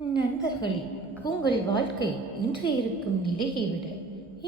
நண்பர்களே, உங்கள் வாழ்க்கை இன்று இருக்கும் நிலையை விட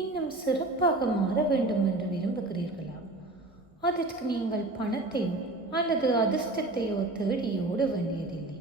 இன்னும் சிறப்பாக மாற வேண்டும் என்று விரும்புகிறீர்களா? அதற்கு நீங்கள் பணத்தையோ அல்லது அதிர்ஷ்டத்தையோ தேடி ஓட வேண்டியதில்லை.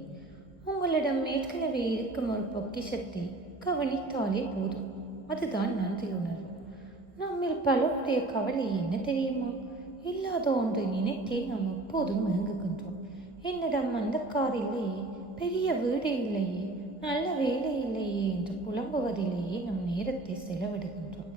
உங்களிடம் ஏற்கனவே இருக்கும் ஒரு பொக்கிஷத்தை கவனித்தாலே போதும். அதுதான் நன்றியுணர்வு. நம்மில் பலருடைய கவலை என்ன தெரியுமா? இல்லாத ஒன்றை நினைத்தே நாம் எப்போதும் ஏங்குகின்றோம். என்னிடம் அந்த கார் இல்லையே, பெரிய வீடு இல்லையே, நல்ல வேலை இல்லையே என்று புலம்புவதிலேயே நம் நேரத்தை செலவிடுகின்றோம்.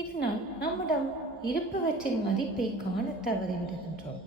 இதனால் நம்மிடம் இருப்பவற்றின் மதிப்பை காண தவறிவிடுகின்றோம்.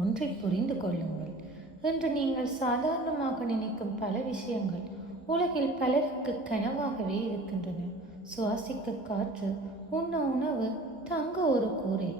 ஒன்றை புரிந்து கொள்ளுங்கள். இன்று நீங்கள் சாதாரணமாக நினைக்கும் பல விஷயங்கள் உலகில் பலருக்கு கனவாகவே இருக்கின்றன. சுவாசிக்க காற்று, உண்ண உணவு, தங்க ஒரு கூரை,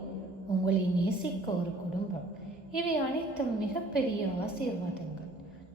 உங்களை நேசிக்க ஒரு குடும்பம், இவை அனைத்தும் மிகப்பெரிய ஆசீர்வாதங்கள்.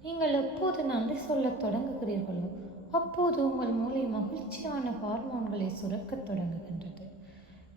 நீங்கள் எப்போது நன்றி சொல்லத் தொடங்குகிறீர்களோ அப்போது உங்கள் மூளை மகிழ்ச்சியான ஹார்மோன்களை சுரக்கத் தொடங்குகின்றது.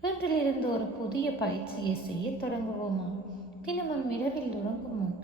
இன்றிலிருந்து ஒரு புதிய பயிற்சியை செய்ய தொடங்குவோமா? தினமும் இரவில் உறங்கும் முன்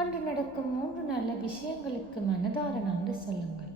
அன்று நடக்கும் 3 நல்ல விஷயங்களுக்கு மனதார நன்றி சொல்லுங்கள்.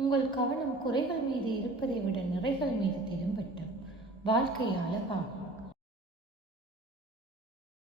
உங்கள் கவனம் குறைகள் மீது இருப்பதை விட நிறைகள் மீது திரும்பட்டும். வாழ்க்கை அழகாகும்.